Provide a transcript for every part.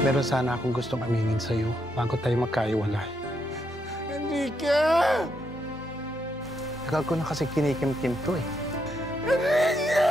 Meron sana akong gustong aminin sa'yo bago tayo magkaiwalay. Enrique! Tagal ko na kasi kinikimkim to eh. Enrique!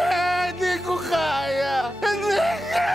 Hindi ko kaya! Enrique!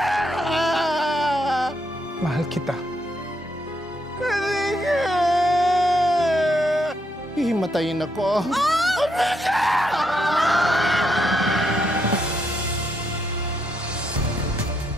Mahal kita. Enrique! Hihimatayin ako. Enrique!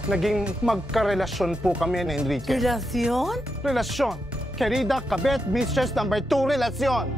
Naging magkarelasyon po kami ni Enrique. Relasyon? Relasyon. Querida, kabet, mistress, number 2, relasyon.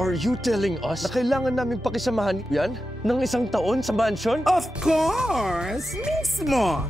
Are you telling us na kailangan namin pakisamahan yan ng isang taon sa mansion? Of course! Mismo!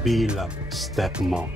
Bilang stepmom.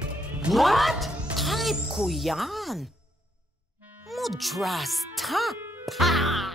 What? Type ko yan. Mudrasta. Pa!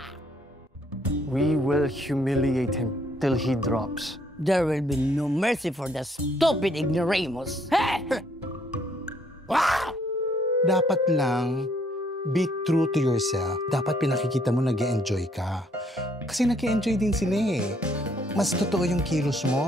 We will humiliate him till he drops. There will be no mercy for the stupid ignoramus. Hey! Dapat lang, be true to yourself. Dapat pinakikita mo nag-e-enjoy ka. Kasi nag-e-enjoy din sila eh. Mas totoo yung kilos mo.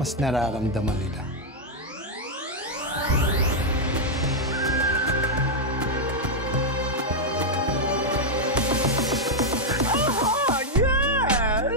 Mas nararamdaman nila.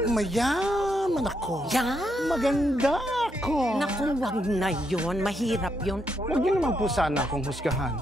Mayaman ako. Yan? Maganda ako. Naku, wag na yun. Mahirap yun. Huwag niyo naman po sana akong husgahan.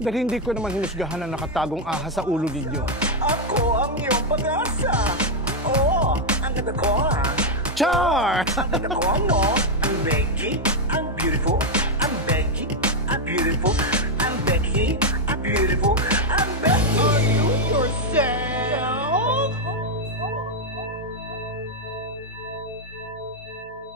Dahil hindi ko naman hinusgahan na nakatagong ahas sa ulo ninyo. Ako ang iyong pag-asa. Oo, ang ganda ko, ha? Char! Ang ganda ko mo, ang Becky.